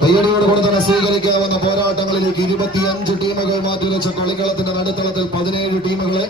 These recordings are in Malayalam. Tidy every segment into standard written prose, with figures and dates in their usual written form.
കയ്യടിയോടുകൂടി തന്നെ സ്വീകരിക്കാവുന്ന പോരാട്ടങ്ങളിലേക്ക് 25 ടീമുകൾ മാറ്റിവെച്ച കളിക്കളത്തിന്റെ നടുത്തളത്തിൽ 17 ടീമുകളെ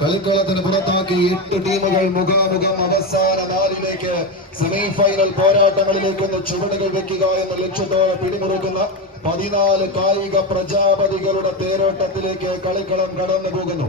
കളിക്കളത്തിന് പുറത്താക്കി 8 ടീമുകൾ മുഖാമുഖം അവസാന 4ലേക്ക് സെമിഫൈനൽ പോരാട്ടങ്ങളിലേക്കൊന്ന് ചുവടുകൾ വെക്കുക എന്ന ലക്ഷ്യത്തോടെ പിടിമുറുക്കുന്ന 14 കായിക പ്രജാപതികളുടെ തേരോട്ടത്തിലേക്ക് കളിക്കളം കടന്നു പോകുന്നു.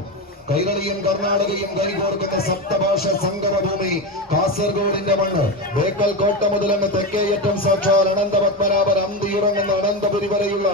കൈരളിയും കർണാടകയും കൈകോർക്കുന്ന സപ്തഭാഷ സംഗമഭൂമി കാസർഗോഡിന്റെ മണ്ണ്. ബേക്കൽ കോട്ട മുതലെന്ന് തെക്കേയറ്റം സാക്ഷാൽ അനന്തപത്മനാഭൻ അന്തിയിറങ്ങുന്ന അനന്തപുരി വരെയുള്ള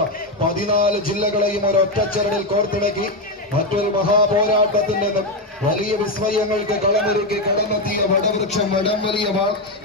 14 ജില്ലകളെയും ഒരൊറ്റച്ചരടിൽ കോർത്തിണക്കി മറ്റൊരു മഹാപോരാട്ടത്തിന്റെ വലിയ വിസ്മയങ്ങൾക്ക് കളമൊരുക്കി കടന്നെത്തിയ വടവൃക്ഷം വടംവലിയ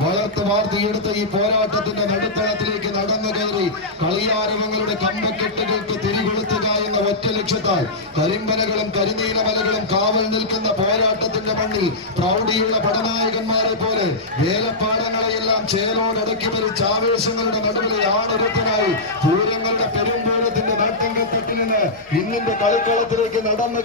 വളർത്ത് വാർത്തിയെടുത്ത ഈ പോരാട്ടത്തിന്റെ നടുത്തളത്തിലേക്ക് നടന്നു കയറി കളിയാരവങ്ങളുടെ കമ്പക്കെട്ടുകൾക്ക് തിരികൊളുത്തുക എന്ന ഒറ്റ ലക്ഷ്യത്താൽ കരിമ്പനകളും കരിനീലമലകളും കാവൽ നിൽക്കുന്ന പോരാട്ടത്തിന്റെ മണ്ണിൽ പ്രൗഢിയുള്ള പടനായകന്മാരെ പോലെ വേലപ്പാടങ്ങളെയെല്ലാം ചേലോടടക്കി ഭരിച്ച ആവേശങ്ങളുടെ നടുവിലെ ആണൊരുത്തനായി പൂരങ്ങളുടെ പെരുമ്പോഴത്തിന്റെ നാട്യങ്കത്തട്ടിൽ നിന്ന് ഇന്നിന്റെ കളിക്കളത്തിലേക്ക് നടന്നു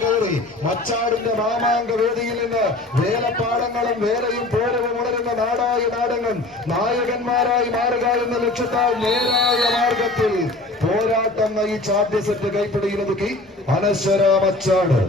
കയറി മച്ചാടിന്റെ മാമാങ്ക വേദിയിൽ നിന്ന് വേലപ്പാടങ്ങളും വേലയും പോരവും ഉണരുന്ന നാടായ നാടങ്ങൾ നായകന്മാരായി മാറുക എന്ന ലക്ഷ്യത്താൽ നേരായ മാർഗത്തിൽ പോരാട്ടം നയിച്ച ആദ്യ സെറ്റ് കൈപ്പിടിയിലൊതുക്കി അനശ്വര മച്ചാട്.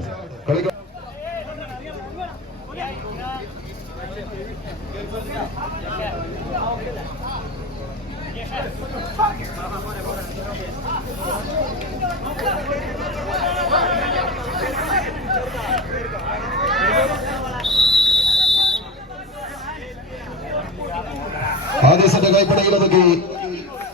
ആദ്യ സെറ്റ് കൈപ്പിടിയിലൊതുക്കി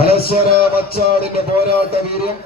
അനശ്വര മച്ചാടിന്റെ പോരാട്ട വീര്യം.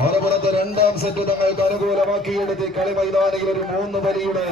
മറുപുറത്ത് രണ്ടാം സെറ്റ് തങ്ങൾക്ക് അനുകൂലമാക്കിയെടുത്ത് കളി മൈതാനിയിൽ ഒരു 3 വലിയുടെ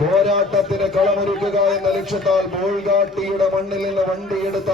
പോരാട്ടത്തിന് കളമൊരുക്കുക എന്ന ലക്ഷ്യത്താൽ ബോൾഗാട്ടിയുടെ മണ്ണിൽ നിന്ന് വണ്ടിയെടുത്ത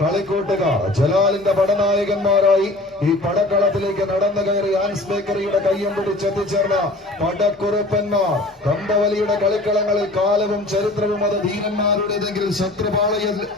കളിക്കൂട്ടുകാർ ജലാലിന്റെ പടനായകന്മാരായി ഈ പടക്കളത്തിലേക്ക് നടന്നു കയറി ആൻസ് ബേക്കറിയുടെ കയ്യം പിടിച്ചെത്തിച്ചേർന്ന പടക്കുറുപ്പന്മാർ. കമ്പവലിയുടെ കളിക്കളങ്ങളിൽ കാലവും ചരിത്രവും അത് ധീരന്മാരുടേതെങ്കിൽ ശത്രുപാളയത്തിൽ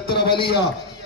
എത്ര വലിയ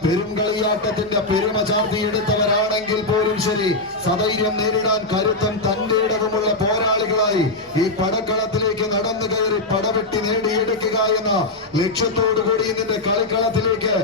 പെരുങ്കളിയാട്ടത്തിന്റെ പെരുമ ചാർത്തിയെടുത്തവരാണെങ്കിൽ പോലും ശരി, സധൈര്യം നേരിടാൻ കരുത്തും തന്റെ ഇടവുമുള്ള പോരാളികളായി ഈ പടക്കളത്തിലേക്ക് നടന്നു കയറി പടവെട്ടി നേടിയെടുക്കുക എന്ന ലക്ഷ്യത്തോടുകൂടി ഇതിന്റെ കളിക്കളത്തിലേക്ക്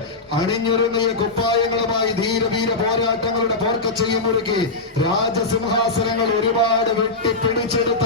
അണിഞ്ഞൊരുങ്ങിയ കുപ്പായങ്ങളുമായി ധീരവീര പോരാട്ടങ്ങളുടെ പോർക്കച്ചയും ഒരുക്കി രാജസിംഹാസനങ്ങൾ ഒരുപാട് വെട്ടിപ്പിടിച്ചെടുത്ത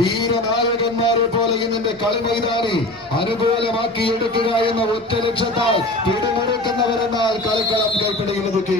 വീരനായകന്മാരെ പോലെ ഇതിന്റെ കളിമൈതാനി അനുകൂലമാക്കി എടുക്കുക എന്ന ഒറ്റ ലക്ഷ്യത്താൽ പിടിമുറുക്കുന്നവരെന്നാൽ കളിക്കളം കൈപ്പിടിയിലൊതുക്കി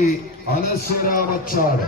അനശ്വര മച്ചാട്.